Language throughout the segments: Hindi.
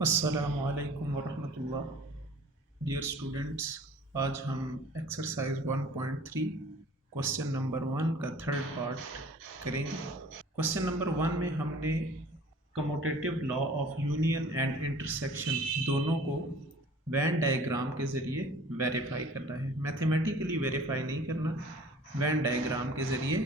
अस्सलामुअलैकुम वरहमतुल्लाह। डियर स्टूडेंट्स, आज हम एक्सरसाइज 1.3 क्वेश्चन नंबर 1 का थर्ड पार्ट करेंगे। क्वेश्चन नंबर 1 में हमने commutative law of union and intersection दोनों को वेन डायग्राम के ज़रिए वेरीफाई करना है। मैथमेटिकली वेरीफाई नहीं करना, वेन डायग्राम के ज़रिए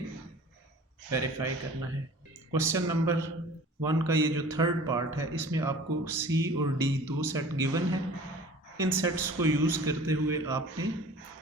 वेरीफाई करना है। क्वेश्चन नंबर 1 का ये जो थर्ड पार्ट है, इसमें आपको सी और डी दो सेट गिवन है। इन सेट्स को यूज़ करते हुए आपने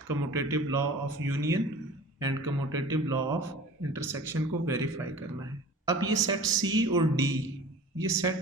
commutative law of union and commutative law of intersection को वेरीफाई करना है। अब ये सेट सी और डी, ये सेट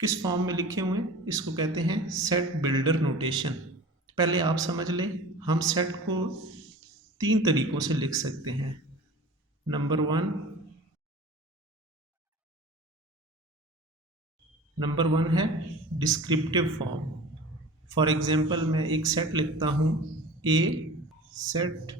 किस फॉर्म में लिखे हुए हैं? इसको कहते हैं सेट बिल्डर नोटेशन। पहले आप समझ लें, हम सेट को 3 तरीक़ों से लिख सकते हैं। नंबर वन है डिस्क्रिप्टिव फॉर्म। फॉर एग्जांपल मैं एक सेट लिखता हूँ, a set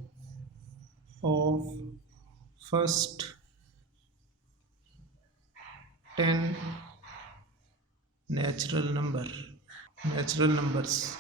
of first 10 natural numbers.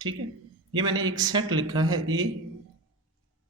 ठीक है, ये मैंने एक सेट लिखा है ए।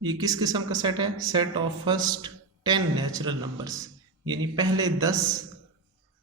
ये किस किस्म का सेट है? Set of first 10 natural numbers, यानी पहले 10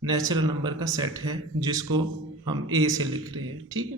नेचुरल नंबर का सेट है जिसको हम ए से लिख रहे हैं। ठीक है,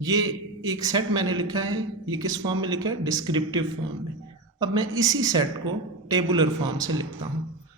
ये एक सेट मैंने लिखा है। ये किस फॉर्म में लिखा है? डिस्क्रिप्टिव फॉर्म में। अब मैं इसी सेट को टेबुलर फॉर्म से लिखता हूँ।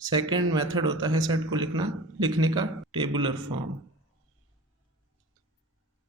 सेकंड मेथड होता है सेट को लिखने का टेबुलर फॉर्म।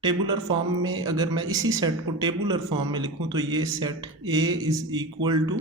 टेबुलर फॉर्म में अगर मैं इसी सेट को टेबुलर फॉर्म में लिखूं तो ये set A is equal to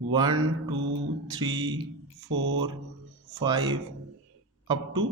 1 2 3 4 5 up to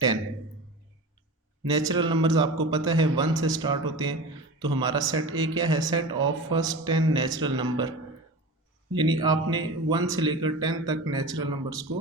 10। Natural numbers आपको पता है 1 से स्टार्ट होते हैं, तो हमारा सेट ए क्या है? Set of first 10 natural number, यानी आपने 1 से लेकर 10 तक नेचुरल नंबर्स को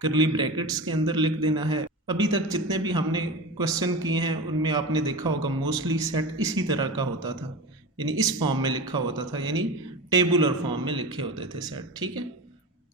करली ब्रैकेट्स के अंदर लिख देना है। अभी तक जितने भी हमने क्वेश्चन किए हैं उनमें आपने देखा होगा मोस्टली सेट इसी तरह का होता था, यानी इस फॉर्म में लिखा होता था, यानी टेबुलर फॉर्म में लिखे होते थे सेट। ठीक है,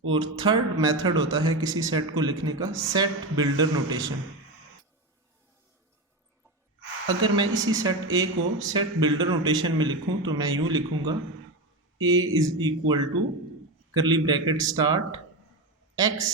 और थर्ड मेथड होता है किसी सेट को लिखने का सेट बिल्डर नोटेशन। अगर मैं इसी सेट ए को सेट बिल्डर नोटेशन में लिखूं तो मैं यूँ लिखूँगा, a is equal to curly bracket start x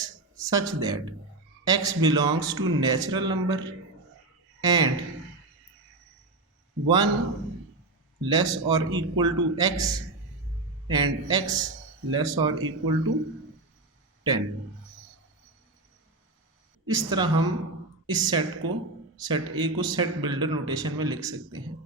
such that x belongs to natural number and 1 less or equal to x and x less or equal to 10। इस तरह हम इस सेट ए को सेट बिल्डर नोटेशन में लिख सकते हैं।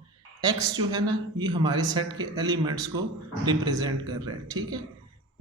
x जो है ना, ये हमारे सेट के एलिमेंट्स को रिप्रेजेंट कर रहा है। ठीक है,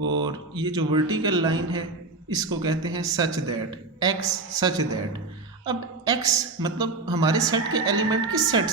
और ये जो वर्टिकल लाइन है इसको कहते हैं सच दैट, x सच दैट। अब x मतलब हमारे सेट के एलिमेंट किस सेट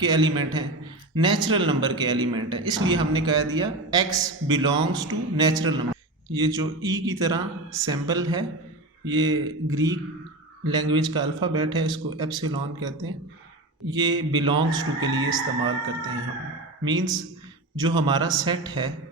के एलिमेंट हैं? नेचुरल नंबर के एलिमेंट हैं, इसलिए हमने कह दिया x belongs to natural number. ये जो e की तरह सिंबल है, ये ग्रीक लैंग्वेज का अल्फ़ाबेट है, इसको एप्सिलॉन कहते हैं। ये बिलोंग्स टू के लिए इस्तेमाल करते हैं हम। मीन्स जो हमारा सेट है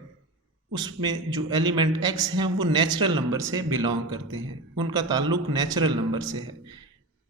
उसमें जो एलिमेंट x हैं वो नेचुरल नंबर से बिलोंग करते हैं, उनका ताल्लुक़ नेचुरल नंबर से है।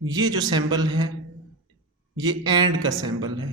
ये जो सिंबल है ये एंड का सिंबल है,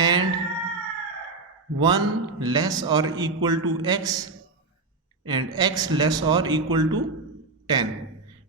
एंड 1 लेस और equal to x and x less और इक्वल टू 10।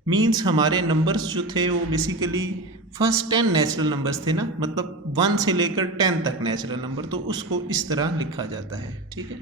मीन्स हमारे नंबर्स जो थे वो बेसिकली फर्स्ट 10 नेचुरल नंबर्स थे ना, मतलब 1 से लेकर 10 तक नेचुरल नंबर, तो उसको इस तरह लिखा जाता है। ठीक है,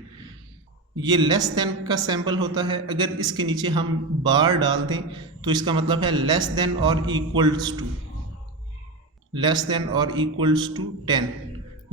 ये लेस देन का सैम्पल होता है। अगर इसके नीचे हम बार डाल दें तो इसका मतलब है लेस देन और इक्वल्स टू 10,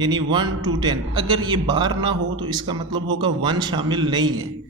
यानी 1 to 10। अगर ये बार ना हो तो इसका मतलब होगा 1 शामिल नहीं है,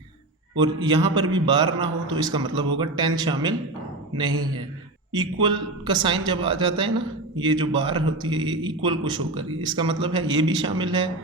और यहाँ पर भी बार ना हो तो इसका मतलब होगा 10 शामिल नहीं है। इक्वल का साइन जब आ जाता है ना, ये जो बार होती है ये इक्वल को शो कर रही है, इसका मतलब है ये भी शामिल है,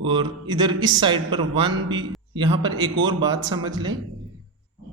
और इधर इस साइड पर 1 भी। यहाँ पर एक और बात समझ लें,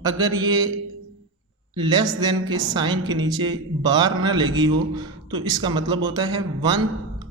अगर ये लेस देन के साइन के नीचे बार ना लगी हो तो इसका मतलब होता है 1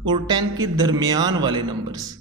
और 10 के दरमियान वाले नंबर्स।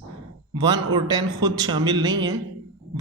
1 और 10 खुद शामिल नहीं है,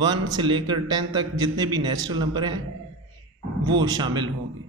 1 से लेकर 10 तक जितने भी नेचुरल नंबर हैं वो शामिल होंगे।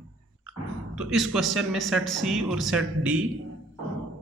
तो इस क्वेश्चन में सेट सी और set D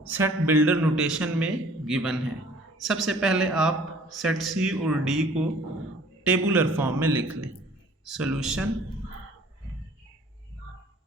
set builder notation में गिवन है। सबसे पहले आप सेट सी और डी को टेबुलर फॉर्म में लिख लें। Solution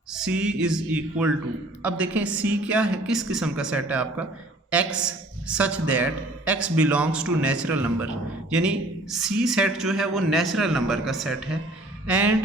C is equal to, अब देखें C क्या है, किस किस्म का सेट है आपका, X such that X belongs to natural number, यानी C सेट जो है वो नेचुरल नंबर का सेट है। एंड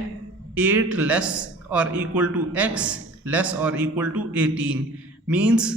8 लेस और इक्वल टू X लेस और इक्वल टू 18 मीन्स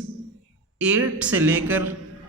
8 से लेकर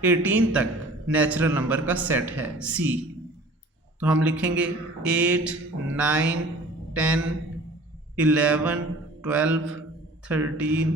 18 तक नेचुरल नंबर का सेट है C। तो हम लिखेंगे 8, 9, 10, 11, 12, 13,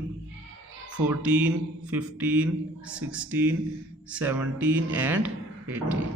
14, 15, 16, 17 एंड 18।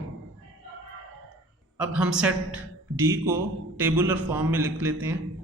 अब हम सेट D को टेबुलर फॉर्म में लिख लेते हैं।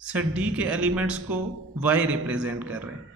सेट D के एलिमेंट्स को Y रिप्रेजेंट कर रहे हैं।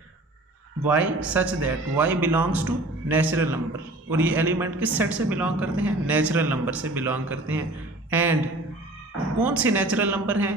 Y such that Y belongs to natural number, और ये एलिमेंट किस सेट से बिलोंग करते हैं, नेचुरल नंबर से बिलोंग करते हैं। एंड कौन से नेचुरल नंबर हैं,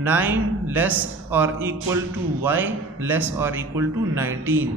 9 लेस और इक्वल टू Y लेस और इक्वल टू 19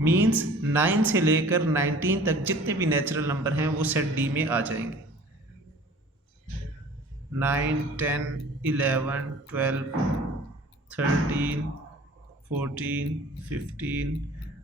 मीन्स 9 से लेकर 19 तक जितने भी नेचुरल नंबर हैं वो सेट D में आ जाएंगे। 9, 10, 11, 12, 13, 14, 15,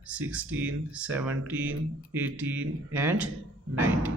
16, 17, 18 एंड 19।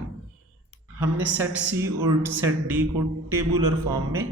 हमने सेट C और सेट D को टेबुलर फॉर्म में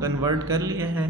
कन्वर्ट कर लिया है।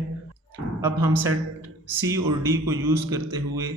अब हम सेट C और D को यूज़ करते हुए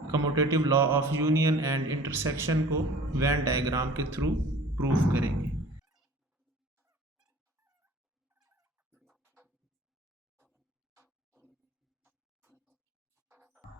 commutative law of union and intersection को वेन डायग्राम के थ्रू प्रूव करेंगे।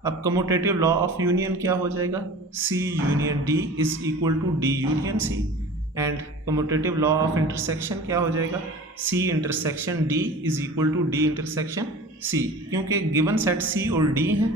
अब कम्यूटेटिव लॉ ऑफ यूनियन क्या हो जाएगा, C union D is equal to D union C। And commutative law of intersection क्या हो जाएगा, C intersection D is equal to D intersection C। क्योंकि गिवन सेट C और D हैं,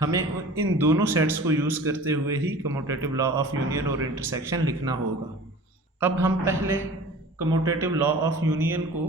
हमें इन दोनों सेट्स को यूज़ करते हुए ही कम्यूटेटिव लॉ ऑफ यूनियन और इंटरसेक्शन लिखना होगा। अब हम पहले कम्यूटेटिव लॉ ऑफ यूनियन को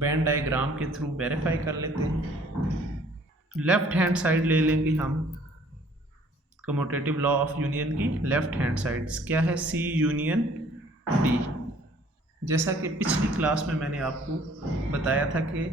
वेन डायग्राम के थ्रू वेरीफाई कर लेते हैं। लेफ्ट हैंड साइड ले लेंगे हम कम्यूटेटिव लॉ ऑफ यूनियन की। लेफ्ट हैंड साइड क्या है, C यूनियन D। जैसा कि पिछली क्लास में मैंने आपको बताया था कि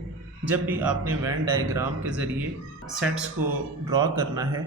जब भी आपने वेन डायग्राम के ज़रिए सेट्स को ड्रॉ करना है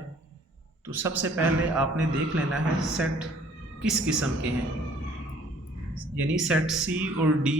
तो सबसे पहले आपने देख लेना है सेट किस किस्म के हैं, यानी सेट C और D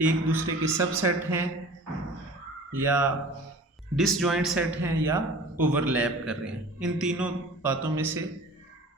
एक दूसरे के सबसेट हैं या डिसजॉइंट सेट हैं या ओवरलैप कर रहे हैं। इन तीनों बातों में से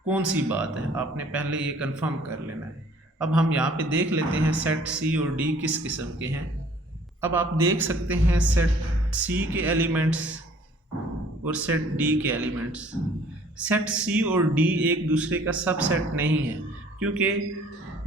कौन सी बात है आपने पहले ये कंफर्म कर लेना है। अब हम यहाँ पे देख लेते हैं सेट C और D किस किस्म के हैं। अब आप देख सकते हैं सेट C के एलिमेंट्स और सेट D के एलिमेंट्स। सेट C और D एक दूसरे का सबसेट नहीं है, क्योंकि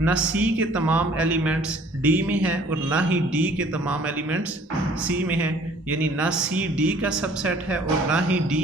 ना C के तमाम एलिमेंट्स D में हैं और ना ही D के तमाम एलिमेंट्स C में हैं, यानी ना C D का सबसेट है और ना ही D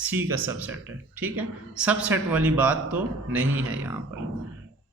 C का सबसेट है। ठीक है, सबसेट वाली बात तो नहीं है यहाँ पर।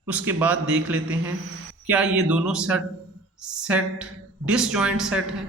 उसके बाद देख लेते हैं क्या ये दोनों सेट डिसजॉइंट सेट हैं।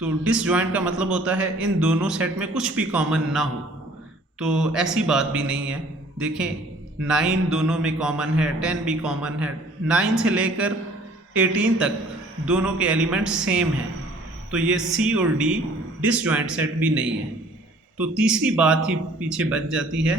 तो डिसजॉइंट का मतलब होता है इन दोनों सेट में कुछ भी कॉमन ना हो, तो ऐसी बात भी नहीं है। देखें 9 दोनों में कॉमन है, 10 भी कॉमन है, 9 से लेकर 18 तक दोनों के एलिमेंट सेम हैं, तो ये C और D डिसजॉइंट सेट भी नहीं है। तो तीसरी बात ही पीछे बच जाती है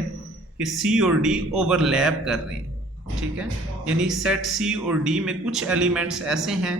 कि C और D ओवरलैप कर रहे हैं। ठीक है, यानी सेट C और D में कुछ एलिमेंट्स ऐसे हैं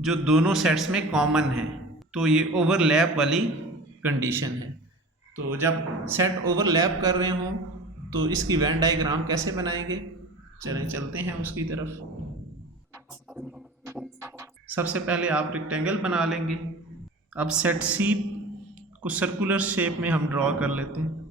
जो दोनों सेट्स में कॉमन हैं, तो ये ओवरलैप वाली कंडीशन है। तो जब सेट ओवरलैप कर रहे हों तो इसकी वेन डायग्राम कैसे बनाएंगे, चलें चलते हैं उसकी तरफ। सबसे पहले आप रेक्टेंगल बना लेंगे। अब सेट C को सर्कुलर शेप में हम ड्रॉ कर लेते हैं।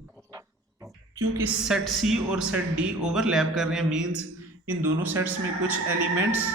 क्योंकि सेट C और सेट D ओवरलैप कर रहे हैं मीन्स इन दोनों सेट्स में कुछ एलिमेंट्स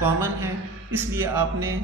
कॉमन हैं, इसलिए आपने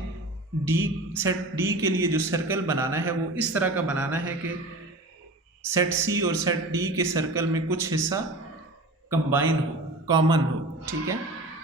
सेट D के लिए जो सर्कल बनाना है वो इस तरह का बनाना है कि सेट C और सेट D के सर्कल में कुछ हिस्सा कंबाइन हो, कॉमन हो। ठीक है,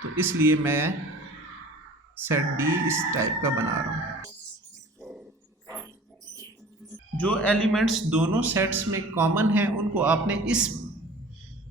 तो इसलिए मैं सेट D इस टाइप का बना रहा हूँ। जो एलिमेंट्स दोनों सेट्स में कॉमन है उनको आपने इस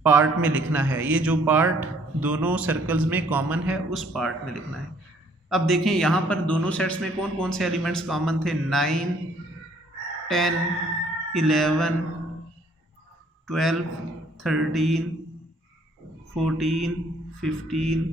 पार्ट में लिखना है। ये जो पार्ट दोनों सर्कल्स में कॉमन है उस पार्ट में लिखना है। अब देखें यहाँ पर दोनों सेट्स में कौन कौन से एलिमेंट्स कॉमन थे। 9, 10, 11, 12, 13, 14, 15,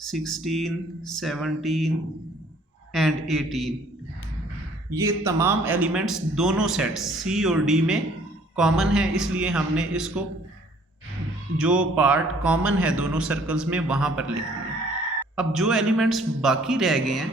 16, 17 एंड 18। ये तमाम एलिमेंट्स दोनों सेट्स सी और डी में कॉमन है, इसलिए हमने इसको जो पार्ट कॉमन है दोनों सर्कल्स में वहाँ पर लिख दिया। अब जो एलिमेंट्स बाकी रह गए हैं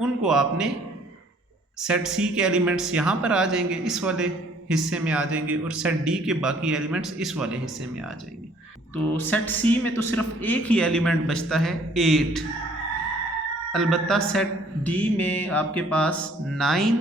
उनको आपने सेट सी के एलिमेंट्स यहाँ पर आ जाएंगे, इस वाले हिस्से में आ जाएंगे, और सेट डी के बाकी एलिमेंट्स इस वाले हिस्से में आ जाएंगे। तो सेट सी में तो सिर्फ एक ही एलिमेंट बचता है 8। अलबत्ता सेट डी में आपके पास 9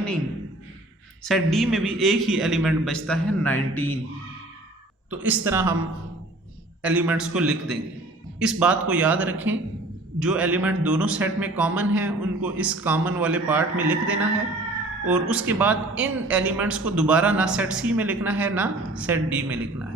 नहीं, सेट डी में भी एक ही एलिमेंट बचता है 19। तो इस तरह हम एलिमेंट्स को लिख देंगे। इस बात को याद रखें, जो एलिमेंट दोनों सेट में कॉमन है उनको इस कॉमन वाले पार्ट में लिख देना है, और उसके बाद इन एलिमेंट्स को दोबारा ना सेट सी में लिखना है ना सेट डी में लिखना है।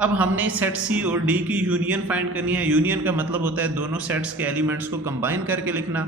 अब हमने सेट सी और डी की यूनियन फाइंड करनी है। यूनियन का मतलब होता है दोनों सेट्स के एलिमेंट्स को कंबाइन करके लिखना,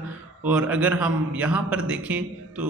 और अगर हम यहाँ पर देखें तो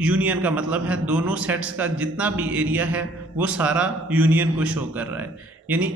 यूनियन का मतलब है दोनों सेट्स का जितना भी एरिया है वो सारा यूनियन को शो कर रहा है। यानी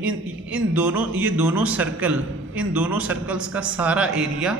इन दोनों सर्कल्स का सारा एरिया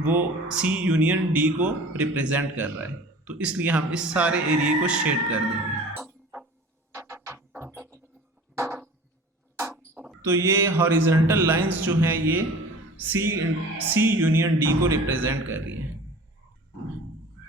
वो सी यूनियन डी को रिप्रेजेंट कर रहा है। तो इसलिए हम इस सारे एरिया को शेड कर देंगे। तो ये हॉरिजॉन्टल लाइंस जो हैं ये सी यूनियन डी को रिप्रेजेंट कर रही है।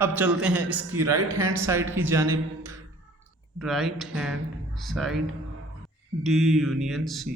अब चलते हैं इसकी राइट हैंड साइड की जानिब। Right hand side D union C.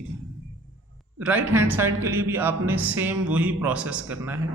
Right hand side के लिए भी आपने सेम वही प्रोसेस करना है।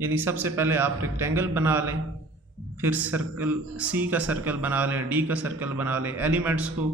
यानी सबसे पहले आप रेक्टेंगल बना लें, फिर सर्कल सी का सर्कल बना लें, डी का सर्कल बना लें, एलिमेंट्स को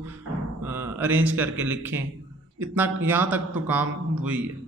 अरेंज करके लिखें। इतना यहाँ तक तो काम वही है।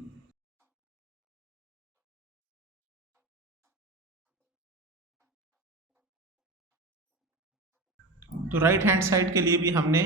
तो राइट हैंड साइड के लिए भी हमने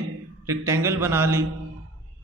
रेक्टेंगल बना ली,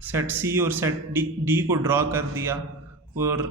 सेट सी और सेट डी को ड्रॉ कर दिया, और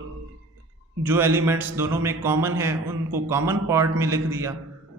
जो एलिमेंट्स दोनों में कॉमन हैं उनको कॉमन पार्ट में लिख दिया,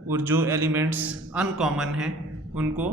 और जो एलिमेंट्स अनकॉमन हैं उनको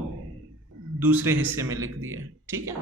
दूसरे हिस्से में लिख दिया। ठीक है।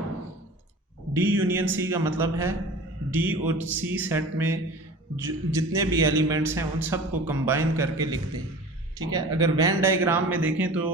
डी यूनियन सी का मतलब है डी और सी सेट में जितने भी एलिमेंट्स हैं उन सब को कंबाइन करके लिख दें। ठीक है। अगर वेन डायग्राम में देखें तो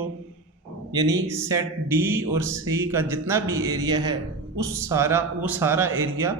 यानी सेट डी और सी का जितना भी एरिया है वो सारा एरिया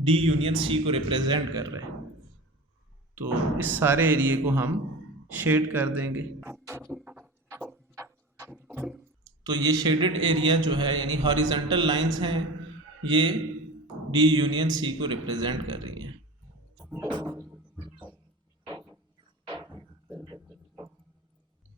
डी यूनियन सी को रिप्रेजेंट कर रहा है। तो इस सारे एरिया को हम शेड कर देंगे। तो ये शेडेड एरिया जो है यानी हॉरिजॉन्टल लाइंस हैं, ये डी यूनियन सी को रिप्रेजेंट कर रही हैं।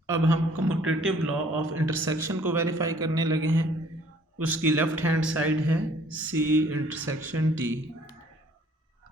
अब हम कम्यूटेटिव लॉ ऑफ इंटरसेक्शन को वेरीफाई करने लगे हैं। उसकी लेफ्ट हैंड साइड है सी इंटरसेक्शन डी।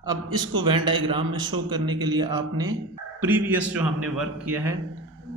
अब इसको वेन डायग्राम में शो करने के लिए आपने प्रीवियस जो हमने वर्क किया है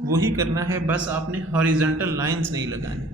वही करना है, बस आपने हॉरिजॉन्टल लाइंस नहीं लगानी।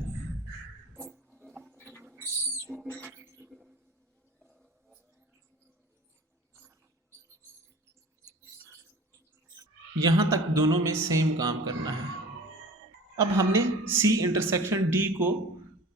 यहाँ तक दोनों में सेम काम करना है। अब हमने सी इंटरसेक्शन डी को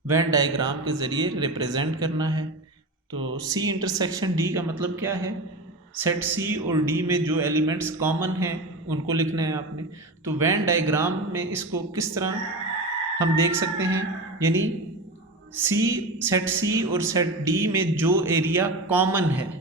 वेन डायग्राम के ज़रिए रिप्रेजेंट करना है। तो सी इंटरसेक्शन डी का मतलब क्या है, सेट सी और डी में जो एलिमेंट्स कॉमन हैं उनको लिखना है आपने। तो वेन डायग्राम में इसको किस तरह हम देख सकते हैं, यानी सेट सी और सेट डी में जो एरिया कॉमन है,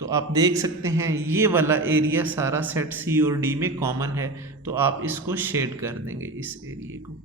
तो आप देख सकते हैं ये वाला एरिया सारा सेट सी और डी में कॉमन है, तो आप इसको शेड कर देंगे। इस एरिया को,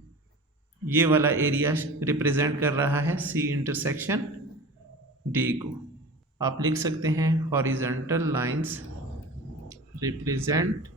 ये वाला एरिया रिप्रेजेंट कर रहा है सी इंटरसेक्शन डी को। आप लिख सकते हैं horizontal lines represent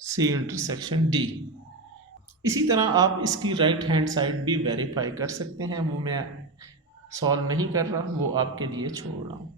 C intersection D. इसी तरह आप इसकी राइट हैंड साइड भी वेरीफाई कर सकते हैं, वो मैं सॉल्व नहीं कर रहा, वो आपके लिए छोड़ रहा हूँ।